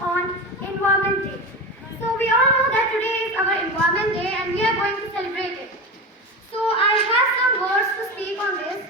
on Environment Day. So we all know that today is our Environment Day and we are going to celebrate it. So I have some words to speak on this.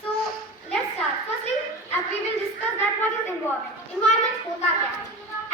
So let's start. Firstly, we will discuss that what is environment. Environment होता क्या है?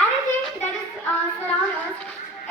Anything that is surround us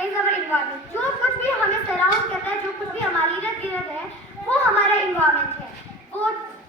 is our environment. जो कुछ भी हमें surround करता है, जो कुछ भी हमारी इर्द गिर्द है, वो हमारा environment है. वो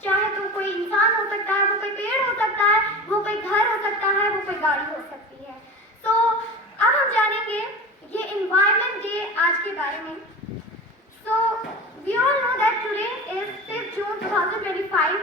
चाहे तो कोई इंसान हो सकता है, वो कोई पेड़ हो सकता है, वो कोई घर हो सकता है, वो कोई गाड़ी हो सकती है. तो अब हम जानेंगे ये environment day आज के बारे में. So we all know that today is 5th June 2025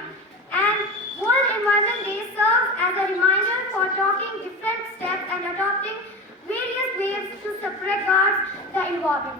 and World Environment Day serves as a reminder for taking different steps and adopting various ways to safeguard the environment.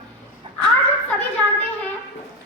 आज हम सभी जानते हैं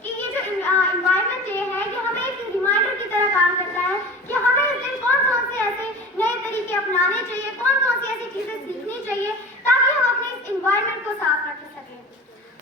कि ये जो Environment Day है ये हमें एक रिमाइंडर की तरह काम करता है कि हमें इस दिन कौन-कौन से ऐसे नए तरीके अपनाने चाहिए, कौन-कौन सी ऐसी चीजें सीखनी चाहिए ताकि हम अपने इस environment को साफ रख सकें.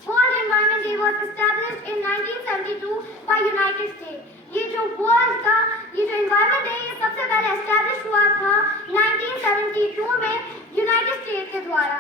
World Environment Day was established in 1972 by United States. ये जो वर्ल्ड का ये जो Environment Day ये सबसे पहले एस्टैब्लिश हुआ था 1972 में यूनाइटेड स्टेट्स के द्वारा.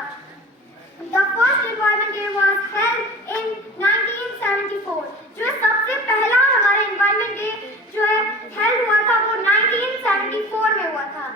The first Environment Day was held in 1974. जो सबसे पहला हमारा Environment Day जो है held हुआ था वो 1974 में हुआ था.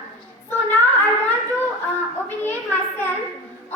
So now I want to opinionate myself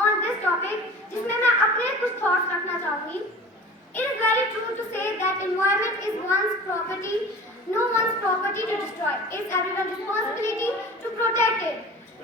on this topic जिसमें मैं अपने कुछ thoughts रखना चाहूँगी. It is very true to say that environment is one's property, no one's property to destroy. It's everyone's responsibility to protect it.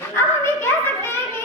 अब हम ये कह सकते हैं कि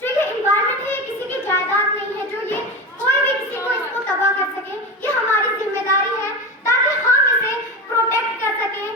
जो ये environment है ये किसी की जायदाद नहीं है, जो ये कोई भी किसी को इसको तबाह कर सके, ये हमारी जिम्मेदारी है ताकि हम इसे protect कर सकें.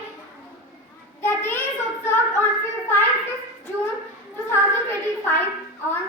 The day is observed on 5th June 2025 on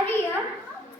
every year.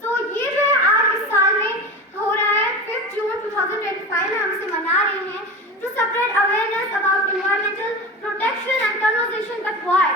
So ये जो है आज इस साल में हो रहा है 5th June 2025 में हम इसे मना रहे हैं to spread awareness about environmental protection and conservation. But why?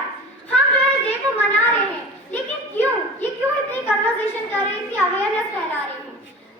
हम जो है डे को मना रहे हैं, लेकिन क्यों? ये क्यों इतनी conversation कर रहे हैं, इतनी awareness फैला रहे हैं?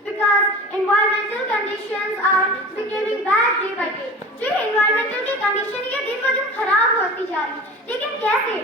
Because environmental conditions are becoming bad day by day. जो environmental की condition ये दिन ब दिन खराब होती जा रही है, लेकिन कैसे?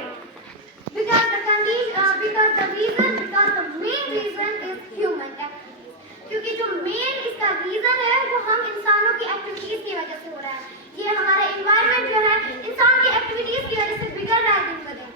Because the main reason is human activities. क्योंकि जो main इसका reason है वो हम इंसानों की activities की वजह से हो रहा है. ये हमारा environment जो है इंसान की activities की वजह से बिगड़ रहा है दिन ब दिन.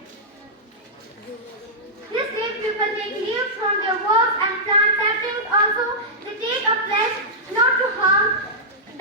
This day people take leave from their work and plant saplings. Also they take a pledge not to harm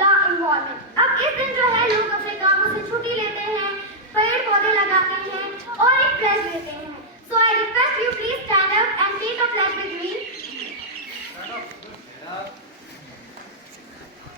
the environment. अब इस दिन जो है लोग अपने कामों से छुट्टी लेते हैं, पेड़ पौधे लगाते हैं और एक pledge लेते हैं. So I request you please stand up and take a pledge with me.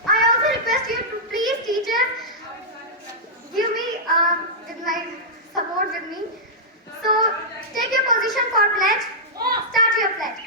I also request you to please teachers give me like support with me. So take your position for pledge. Start your pledge.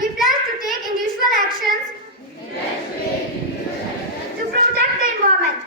We pledge to take individual actions to protect the environment.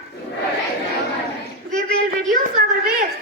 We will reduce our waste.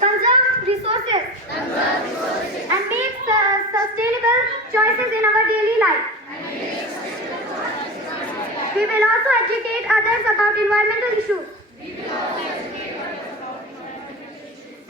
Conserve resources and make sustainable choices in our daily life. We will also educate others about environmental issues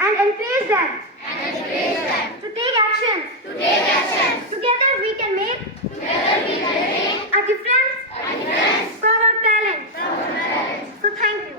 and encourage them to take action. Together we can make a difference for our planet. So thank you.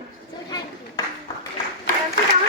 Sit down.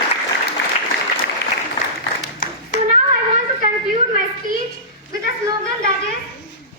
So now I want to conclude my speech with a slogan that is,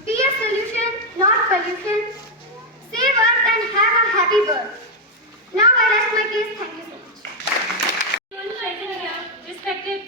be a solution, not pollution. Save Earth and have a happy birth. Now I rest my case. Thank you so much. Respected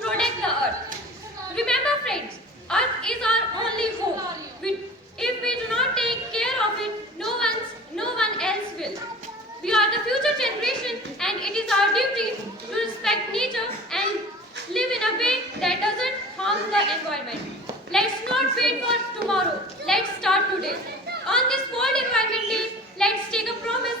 Day. On this World Environment Day, let's take a promise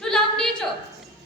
to love nature,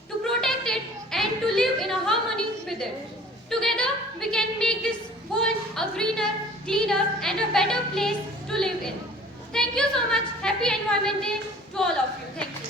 to protect it, and to live in a harmony with it. Together, we can make this world a greener, cleaner, and a better place to live in. Thank you so much. Happy Environment Day to all of you. Thank you.